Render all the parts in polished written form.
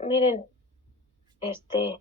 Miren, este,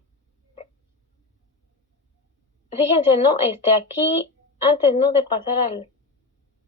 fíjense, ¿no? Aquí, antes, ¿no? De pasar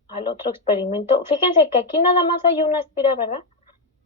al otro experimento, fíjense que aquí nada más hay una espira, ¿verdad?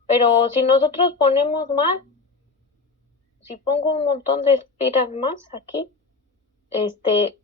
Pero si nosotros ponemos más, si pongo un montón de espiras más aquí, este,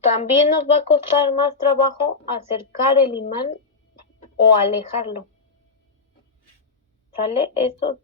también nos va a costar más trabajo acercar el imán o alejarlo, ¿sale? Eso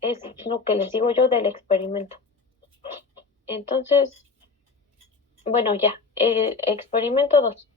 es lo que les digo yo del experimento. Entonces, bueno, ya, experimento 2.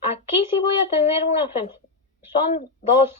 Aquí sí voy a tener una FEM. Son dos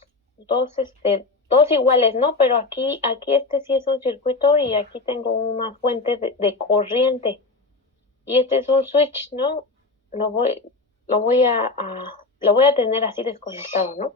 iguales, ¿no? Pero aquí este sí es un circuito y aquí tengo una fuente de corriente. Y este es un switch, ¿no? Lo voy, lo voy a tener así desconectado, ¿no?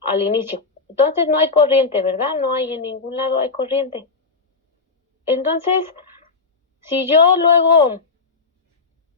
Al inicio. Entonces no hay corriente, ¿verdad? No hay en ningún lado hay corriente. Entonces, si yo luego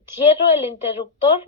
cierro el interruptor,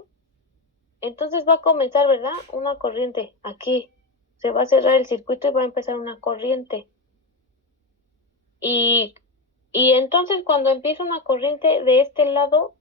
entonces va a comenzar, ¿verdad? Una corriente aquí. Se va a cerrar el circuito y va a empezar una corriente. Y, y entonces cuando empieza una corriente de este lado,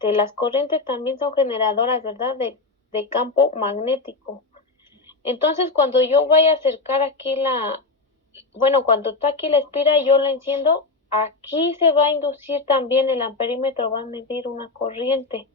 las corrientes también son generadoras, ¿verdad? De campo magnético. Entonces cuando yo vaya a acercar aquí bueno, cuando está aquí la espira y yo la enciendo, aquí se va a inducir también el amperímetro, va a medir una corriente.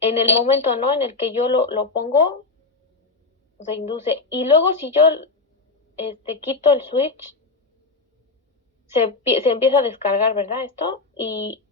En el momento, ¿no? En el que yo lo pongo, se induce. Y luego si yo quito el switch, se empieza a descargar, ¿verdad? Esto y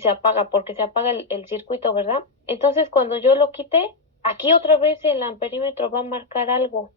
se apaga porque se apaga el circuito, ¿verdad? Entonces cuando yo lo quite, aquí otra vez el amperímetro va a marcar algo,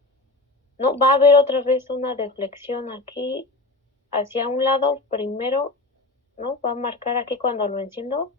¿no? Va a haber otra vez una deflexión aquí hacia un lado primero, ¿no? Va a marcar aquí cuando lo enciendo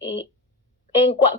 y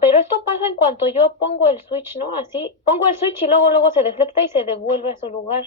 pero esto pasa en cuanto yo pongo el switch, ¿no? Así, pongo el switch y luego se deflecta y se devuelve a su lugar.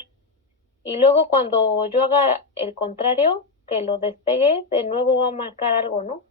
Y luego cuando yo haga el contrario, que lo despegue, de nuevo va a marcar algo, ¿no?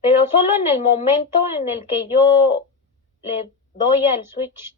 Pero solo en el momento en el que yo le doy al switch,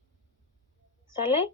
¿sale?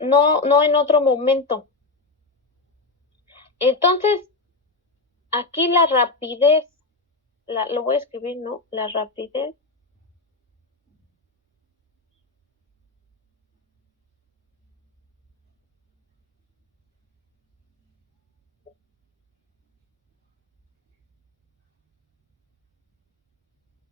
No, no en otro momento. Entonces, aquí la rapidez, lo voy a escribir, ¿no? La rapidez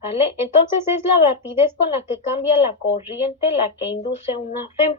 ¿vale? Entonces es la rapidez con la que cambia la corriente la que induce una FEM,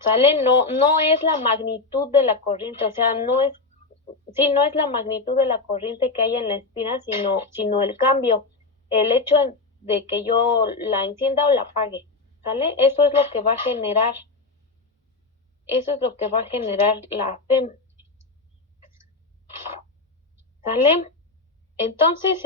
¿sale? No, no es la magnitud de la corriente, o sea, sí, no es la magnitud de la corriente que hay en la espina, sino el cambio, el hecho de que yo la encienda o la apague, ¿sale? Eso es lo que va a generar la FEM, ¿sale? Entonces,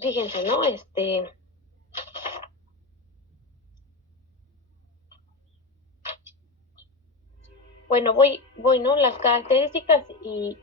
fíjense, ¿no? Bueno, ¿no? Las características y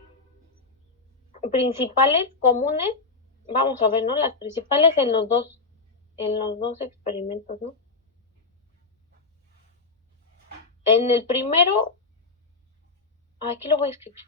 principales, comunes, vamos a ver, ¿no? Las principales en los dos experimentos, ¿no? En el primero, aquí lo voy a escribir.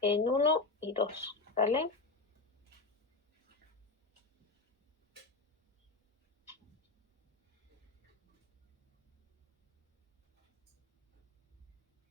en 1 y 2, ¿sale?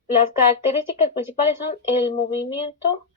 Las características principales son el movimiento,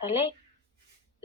¿sale?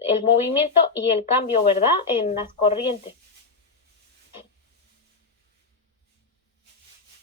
El movimiento y el cambio, ¿verdad? En las corrientes.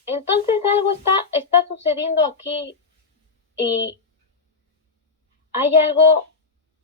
Entonces algo está sucediendo aquí y hay algo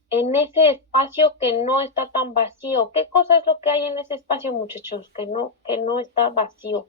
en ese espacio que no está tan vacío. ¿Qué cosa es lo que hay en ese espacio, muchachos? Que no está vacío,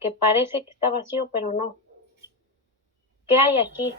que parece que está vacío, pero no. ¿Qué hay aquí?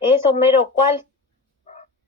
Eso, mero, ¿cuál?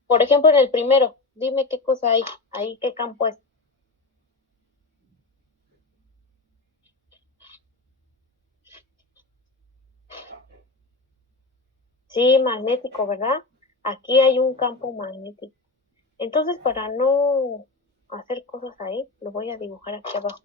Por ejemplo, en el primero, dime qué cosa hay, ahí qué campo es. Sí, magnético, ¿verdad? Aquí hay un campo magnético. Entonces, para no hacer cosas ahí, lo voy a dibujar aquí abajo,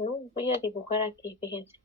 ¿no? Voy a dibujar aquí, fíjense,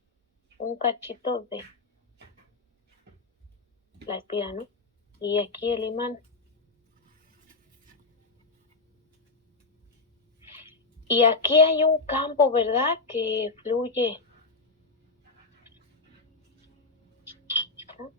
un cachito de la espira, ¿no? Y aquí el imán. Y aquí hay un campo, ¿verdad? Que fluye. ¿No?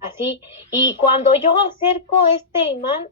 Así. Y cuando yo acerco este imán,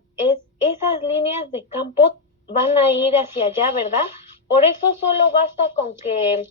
esas líneas de campo van a ir hacia allá, ¿verdad? Por eso solo basta con que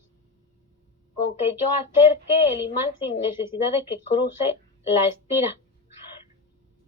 yo acerque el imán sin necesidad de que cruce la espira.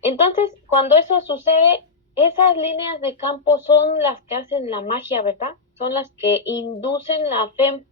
Entonces, cuando eso sucede, esas líneas de campo son las que hacen la magia, ¿verdad? Son las que inducen la FEM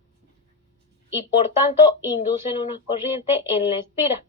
y por tanto inducen una corriente en la espira.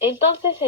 Entonces,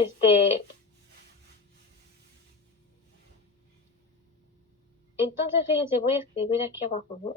entonces fíjense, voy a escribir aquí abajo, ¿no?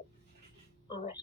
A ver.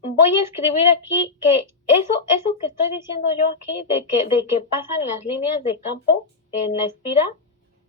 Voy a escribir aquí que eso que estoy diciendo yo aquí, de que pasan las líneas de campo en la espira,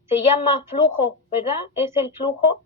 se llama flujo, ¿verdad? Es el flujo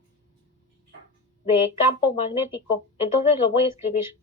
de campo magnético. Entonces lo voy a escribir.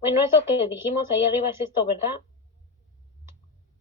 Bueno, eso que dijimos ahí arriba es esto, ¿verdad?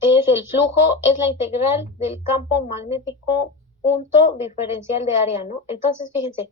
Es el flujo, es la integral del campo magnético punto diferencial de área, ¿no? Entonces, fíjense,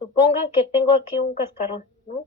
supongan que tengo aquí un cascarón, ¿no?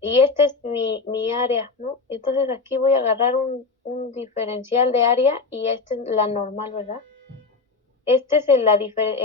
Y este es mi área, ¿no? Entonces aquí voy a agarrar un diferencial de área y esta es la normal, ¿verdad? Este es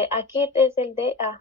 aquí es el de A,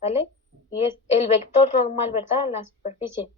¿vale? y es el vector normal, ¿verdad? La superficie.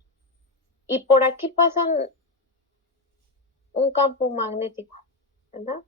Y por aquí pasan un campo magnético, ¿verdad?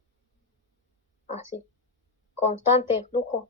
Así, constante flujo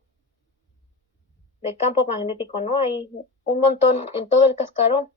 de campo magnético, ¿no? Hay un montón en todo el cascarón.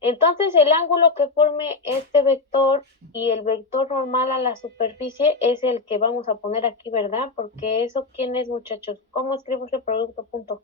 Entonces, el ángulo que forme este vector y el vector normal a la superficie es el que vamos a poner aquí, ¿verdad? Porque eso, ¿quién es, muchachos? ¿Cómo escribo ese producto punto?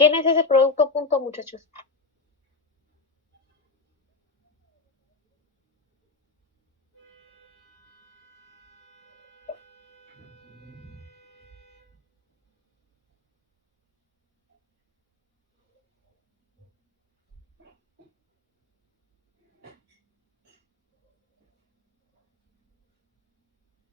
¿Quién es ese producto punto, muchachos?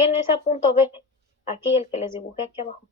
¿Quién es a punto B? Aquí, el que les dibujé aquí abajo.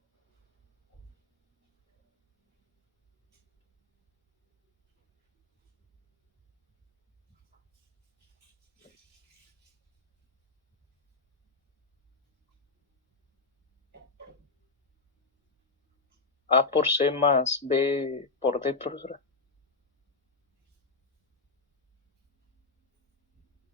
A por C más B por D, profesora.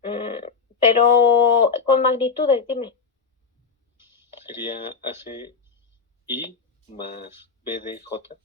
Mm, pero con magnitudes, dime. Sería ACI más BDJ.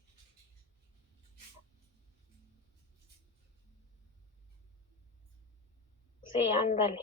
Sí, ándale.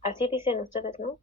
Así dicen ustedes, ¿no?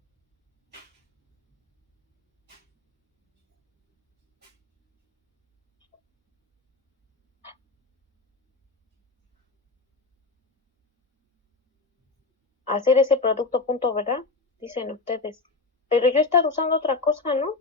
Hacer ese producto punto, ¿verdad? Dicen ustedes. Pero yo he estado usando otra cosa, ¿no?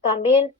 También.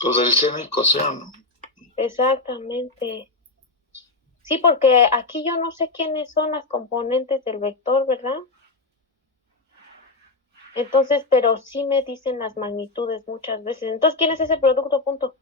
Pues del seno y coseno, ¿no? Exactamente. Sí, porque aquí yo no sé quiénes son las componentes del vector, ¿verdad? Entonces, pero sí me dicen las magnitudes muchas veces. Entonces, ¿quién es ese producto punto?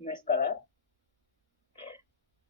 ¿Un escalar?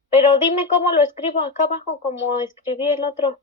Pero dime cómo lo escribo acá abajo, como escribí el otro.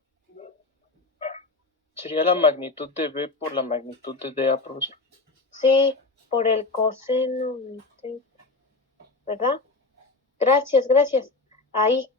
Sería la magnitud de B por la magnitud de DA, profesor. Sí, por el coseno, ¿verdad? Gracias, gracias. Ahí.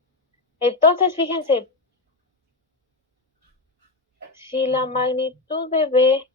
Entonces, fíjense, si la magnitud de B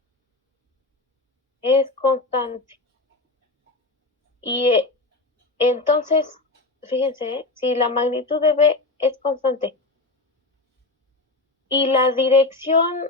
es constante y entonces, fíjense, si la magnitud de B es constante y la dirección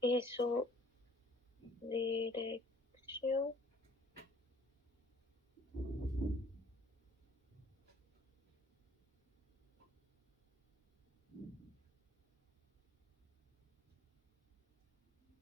y su dirección,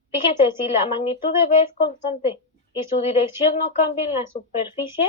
fíjense, si la magnitud de B es constante y su dirección no cambia en la superficie,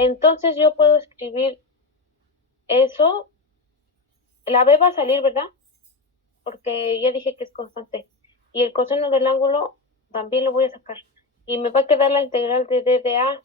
Entonces yo puedo escribir eso. La B va a salir, ¿verdad? Porque ya dije que es constante. Y el coseno del ángulo también lo voy a sacar. Y me va a quedar la integral de D de A,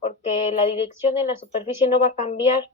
porque la dirección en la superficie no va a cambiar.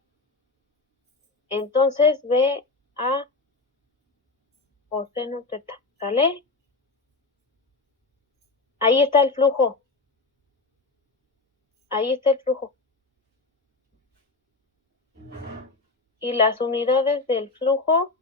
Entonces B a coseno teta, ¿sale? Ahí está el flujo. Ahí está el flujo. Y las unidades del flujo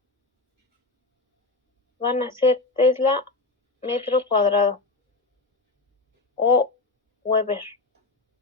van a ser Tesla metro cuadrado o Weber,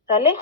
¿sale?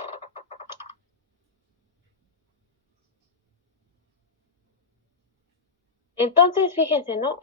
Entonces, fíjense, ¿no?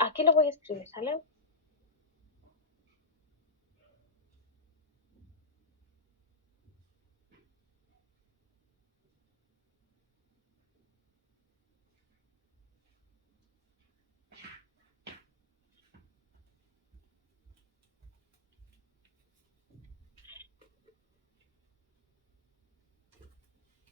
Aquí lo voy a escribir, ¿sale?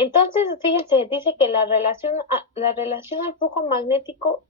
Entonces, fíjense, dice que la relación al flujo magnético,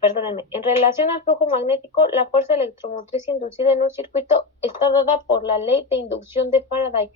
perdónenme, en relación al flujo magnético, la fuerza electromotriz inducida en un circuito está dada por la ley de inducción de Faraday.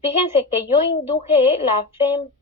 Fíjense que yo induje la FEM.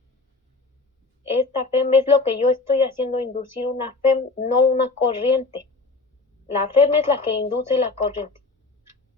Esta FEM es lo que yo estoy haciendo, inducir una FEM, no una corriente. La FEM es la que induce la corriente.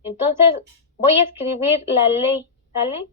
Entonces, voy a escribir la ley, ¿sale?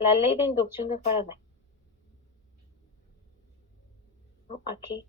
La ley de inducción de Faraday. ¿No? Aquí.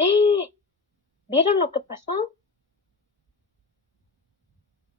¡Eh! ¿Vieron lo que pasó?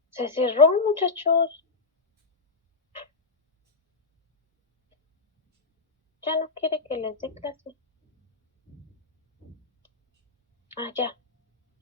Se cerró, muchachos. Ya no quiere que les dé clase. Ah, ya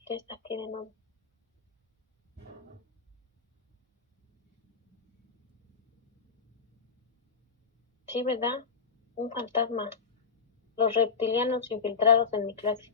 está aquí de nuevo. Sí, ¿verdad? Un fantasma. Los reptilianos infiltrados en mi clase.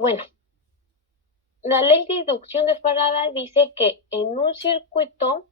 Bueno, la ley de inducción de Faraday dice que en un circuito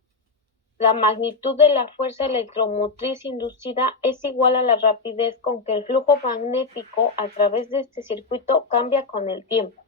la magnitud de la fuerza electromotriz inducida es igual a la rapidez con que el flujo magnético a través de este circuito cambia con el tiempo.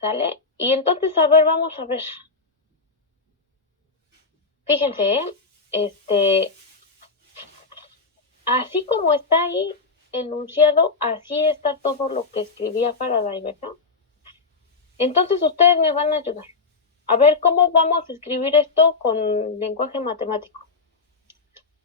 ¿Sale? Y entonces, a ver, vamos a ver. Fíjense, así como está ahí enunciado, así está todo lo que escribía Faraday, ¿verdad? Entonces ustedes me van a ayudar. A ver, ¿cómo vamos a escribir esto con lenguaje matemático?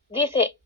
Dice,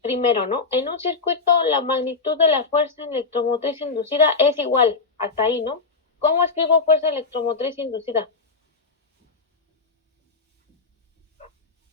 primero, ¿no? En un circuito la magnitud de la fuerza electromotriz inducida es igual, hasta ahí, ¿no? ¿Cómo escribo fuerza electromotriz inducida?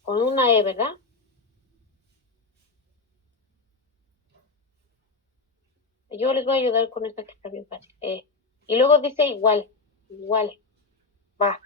Con una E, ¿verdad? Yo les voy a ayudar con esta que está bien fácil. Y luego dice igual, va.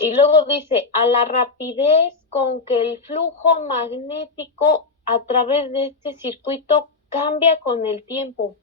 Y luego dice, a la rapidez con que el flujo magnético a través de este circuito cambia con el tiempo.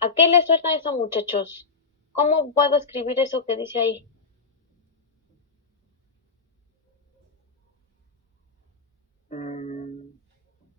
¿A qué les suena eso, muchachos? ¿Cómo puedo escribir eso que dice ahí?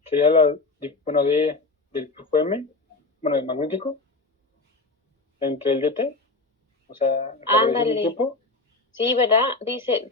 Sería del flujo M, del magnético, entre el dt, o sea, la variación del Ándale. tiempo. Sí, ¿verdad? Dice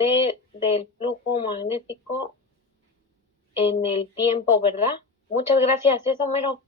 del flujo magnético en el tiempo, ¿verdad? Muchas gracias, eso mero.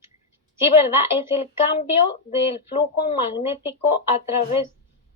Sí, ¿verdad? Es el cambio del flujo magnético a través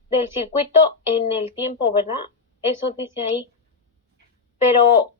del circuito en el tiempo, ¿verdad? Eso dice ahí. Pero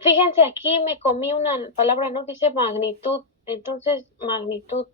fíjense, aquí me comí una palabra, no dice magnitud. Entonces, magnitud.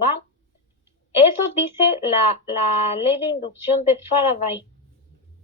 ¿Va? Eso dice la ley de inducción de Faraday.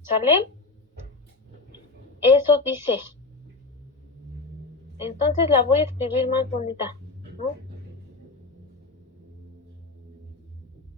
¿Sale? Eso dice. Entonces la voy a escribir más bonita, ¿no?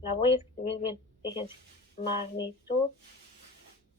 La voy a escribir bien, fíjense. Magnitud,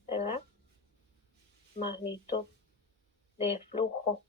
¿verdad? Magnitud de flujo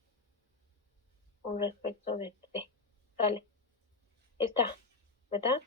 con respecto de T. Sale. Está, ¿verdad?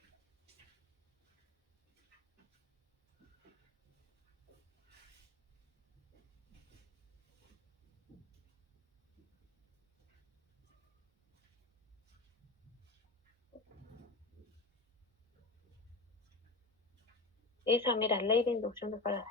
Esa, mira, ley de inducción de Faraday.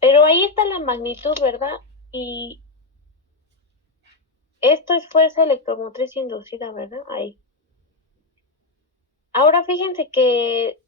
Pero ahí está la magnitud, ¿verdad? Y esto es fuerza electromotriz inducida, ¿verdad? Ahí. Ahora fíjense que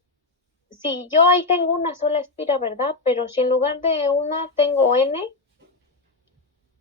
si yo ahí tengo una sola espira, ¿verdad? Pero si en lugar de una tengo N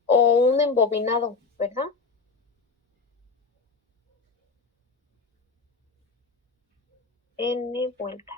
o un embobinado, ¿verdad? N vueltas.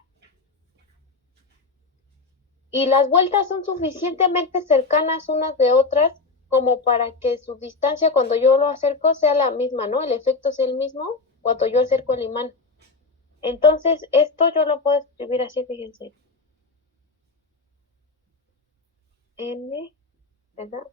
Y las vueltas son suficientemente cercanas unas de otras como para que su distancia cuando yo lo acerco sea la misma, ¿no? El efecto sea el mismo cuando yo acerco el imán. Entonces, esto yo lo puedo escribir así, fíjense. N, ¿verdad?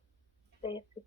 Df.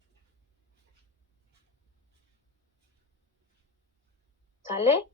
¿Sale?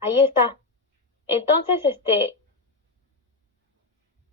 Ahí está. Entonces,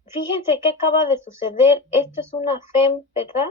fíjense qué acaba de suceder. Esto es una FEM, ¿verdad?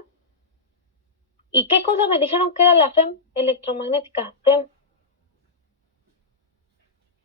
¿Y qué cosa me dijeron que era la FEM electromagnética? FEM.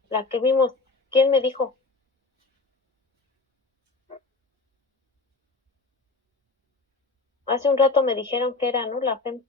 La que vimos. ¿Quién me dijo? Hace un rato me dijeron que era, ¿no? La FEM.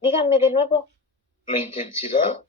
Díganme de nuevo. La intensidad,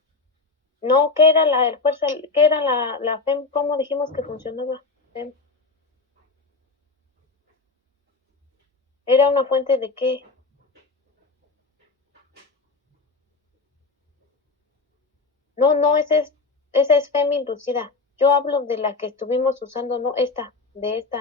No, ¿qué era la fuerza? ¿Qué era la FEM? ¿Cómo dijimos que funcionaba? FEM. ¿Era una fuente de qué? No, esa es FEM inducida. Yo hablo de la que estuvimos usando, no esta,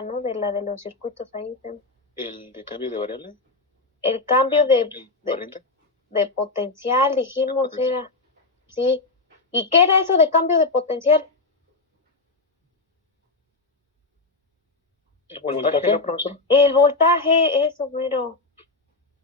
¿no? De la de los circuitos ahí, FEM. ¿El de cambio de variable? El cambio de ¿40? de potencial, dijimos, Potencial. era. Sí. ¿Y qué era eso de cambio de potencial? ¿El voltaje, no, profesor? El voltaje, eso, pero.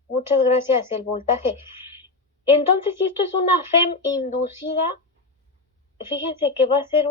Muchas gracias, el voltaje. Entonces, si esto es una FEM inducida, fíjense que va a ser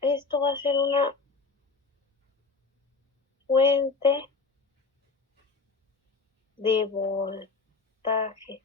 esto va a ser una fuente de voltaje.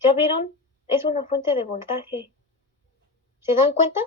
¿Ya vieron? Es una fuente de voltaje. ¿Se dan cuenta?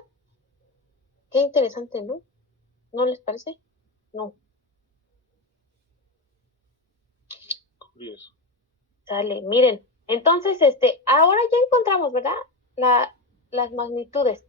Qué interesante, ¿no? ¿No les parece? No. Curioso. Sale, miren. Entonces, ahora ya encontramos, ¿verdad? Las magnitudes.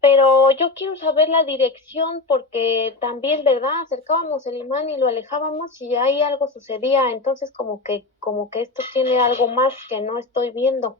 Pero yo quiero saber la dirección porque también, ¿verdad? Acercábamos el imán y lo alejábamos y ahí algo sucedía. Entonces, como que esto tiene algo más que no estoy viendo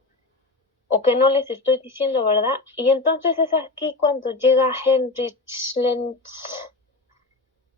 o que no les estoy diciendo, ¿verdad? Y entonces es aquí cuando llega Heinrich Lenz,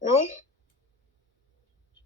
¿no?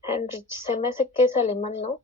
Heinrich, se me hace que es alemán, ¿no?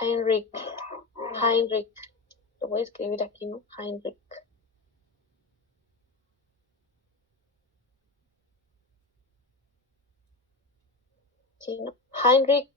Heinrich, lo voy a escribir aquí, ¿no? Heinrich. Sí, ¿no? Heinrich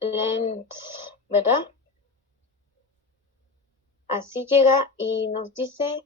Lenz, ¿verdad? Así llega y nos dice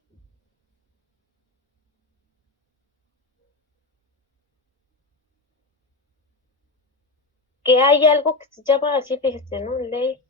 que hay algo que se llama así, fíjese, ¿no? Ley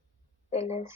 de Lenz.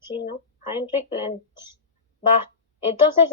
Sí, ¿no? Heinrich Lenz. Va. Entonces,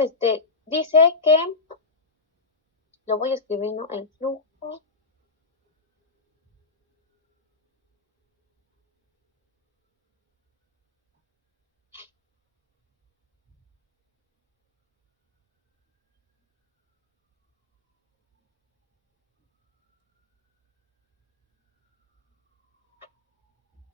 dice que, lo voy a escribir, ¿no? El flujo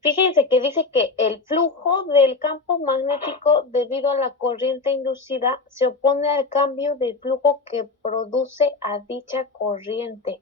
Fíjense que dice que el flujo del campo magnético debido a la corriente inducida se opone al cambio de flujo que produce a dicha corriente.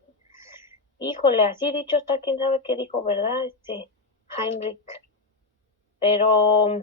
Híjole, así dicho está, quién sabe qué dijo, ¿verdad? Heinrich. Pero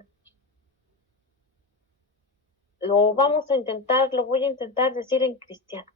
lo vamos a intentar, lo voy a intentar decir en cristiano.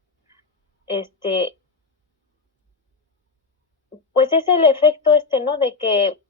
Pues es el efecto ¿no? De que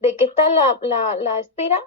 está la espira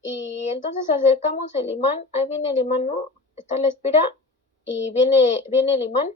y entonces acercamos el imán, ahí viene el imán, ¿no? Está la espira y viene el imán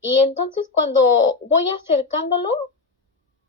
y entonces cuando voy acercándolo,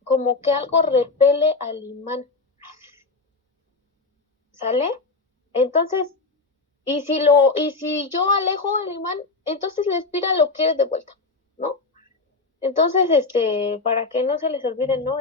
como que algo repele al imán, ¿sale? Entonces, y si yo alejo el imán, entonces la espira lo quiere de vuelta, ¿no? Entonces, para que no se les olvide, ¿no?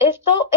Esto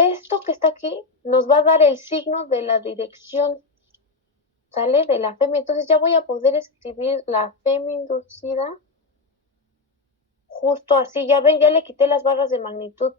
que está aquí nos va a dar el signo de la dirección, ¿sale? De la fema. Entonces ya voy a poder escribir la fema inducida justo así. Ya ven, ya le quité las barras de magnitud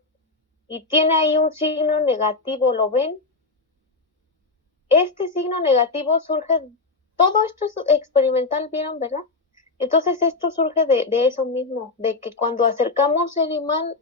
y tiene ahí un signo negativo, ¿lo ven? Este signo negativo surge, todo esto es experimental, ¿vieron, verdad? Entonces esto surge de eso mismo, de que cuando acercamos el imán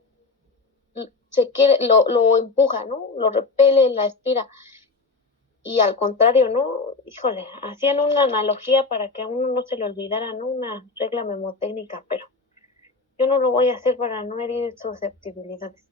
lo empuja, ¿no? Lo repele, la espira. Y al contrario, ¿no? Híjole, hacían una analogía para que a uno no se le olvidara, ¿no? Una regla memotécnica, pero yo no lo voy a hacer para no herir susceptibilidades.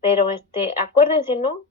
Pero acuérdense, ¿no?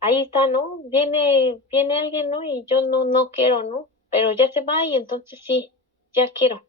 Ahí está, ¿no? Viene alguien, ¿no? Y yo no quiero, ¿no? Pero ya se va y entonces sí, ya quiero.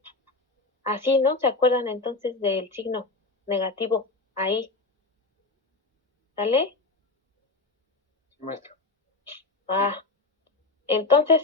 Así, ¿no? ¿Se acuerdan entonces del signo negativo? Ahí, ¿sale? Sí, maestra. Ah, entonces,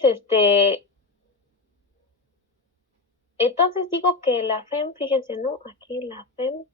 entonces digo que la FEM, fíjense, ¿no? Aquí la FEM.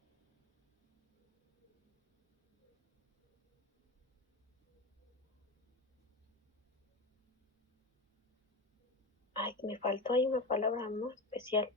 Ay, me faltó ahí una palabra más especial.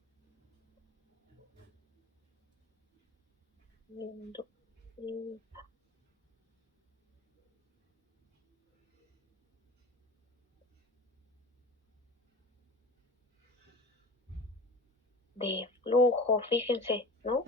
De flujo, fíjense, ¿no?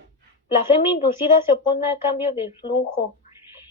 La FEM inducida se opone al cambio de flujo.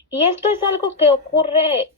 Y esto es algo que ocurre,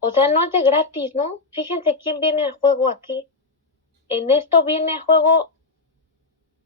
o sea, no es de gratis, ¿no? Fíjense quién viene a juego aquí. En esto viene a juego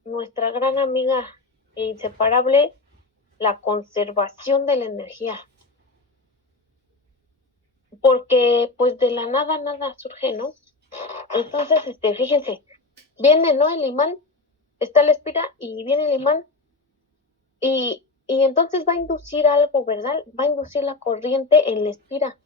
nuestra gran amiga e inseparable, la conservación de la energía. Porque, pues, de la nada, nada surge, ¿no? Entonces, fíjense, viene, ¿no? El imán, está la espira y viene el imán y entonces va a inducir algo, ¿verdad? Va a inducir la corriente en la espira.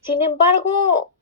Sin embargo,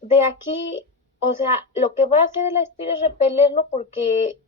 de aquí, o sea, lo que va a hacer la espira es repelerlo porque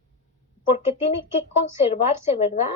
tiene que conservarse, ¿verdad?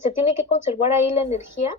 Se tiene que conservar ahí la energía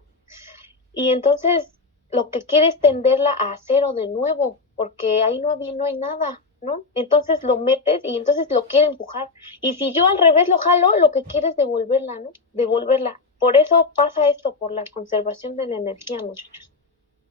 y entonces lo que quiere es tenderla a cero de nuevo, porque ahí no hay nada, ¿no? Entonces lo metes y entonces lo quiere empujar. Y si yo al revés lo jalo, lo que quiere es devolverla, ¿no? Devolverla. Por eso pasa esto, por la conservación de la energía, muchachos.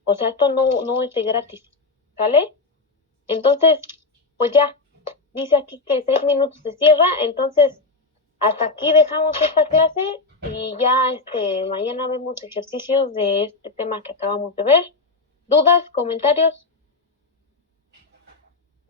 O sea, esto no es de gratis, ¿sale? Entonces, pues ya, dice aquí que 6 minutos se cierra, entonces hasta aquí dejamos esta clase y ya mañana vemos ejercicios de este tema que acabamos de ver. ¿Dudas, comentarios?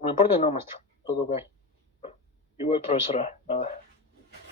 Me importa no, maestro. Todo bien. Igual, profesora, nada.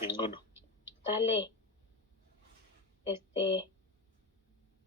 Ninguno. Dale.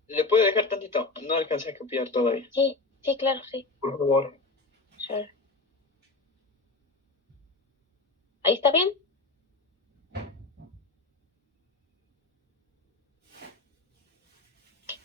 ¿Le puedo dejar tantito? No alcancé a copiar todavía. Sí, claro, sí. Por favor. Sure. ¿Ahí está bien?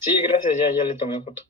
Sí, gracias, ya le tomé foto.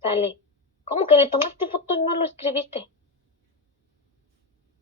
Dale. ¿Cómo que le tomaste foto y no lo escribiste?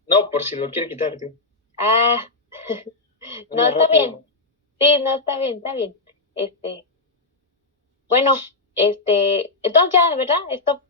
No, por si lo quiere quitar, tío. Ah, no, está bien. Sí, no, está bien. Bueno, entonces ya, ¿verdad? Esto.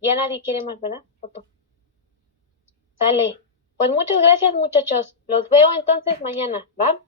Ya nadie quiere más, ¿verdad? Foto. Sale. Pues muchas gracias, muchachos. Los veo entonces mañana, ¿va?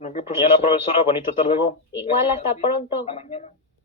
Mañana, profesora, bonita tarde. Igual, hasta pronto. Hasta mañana.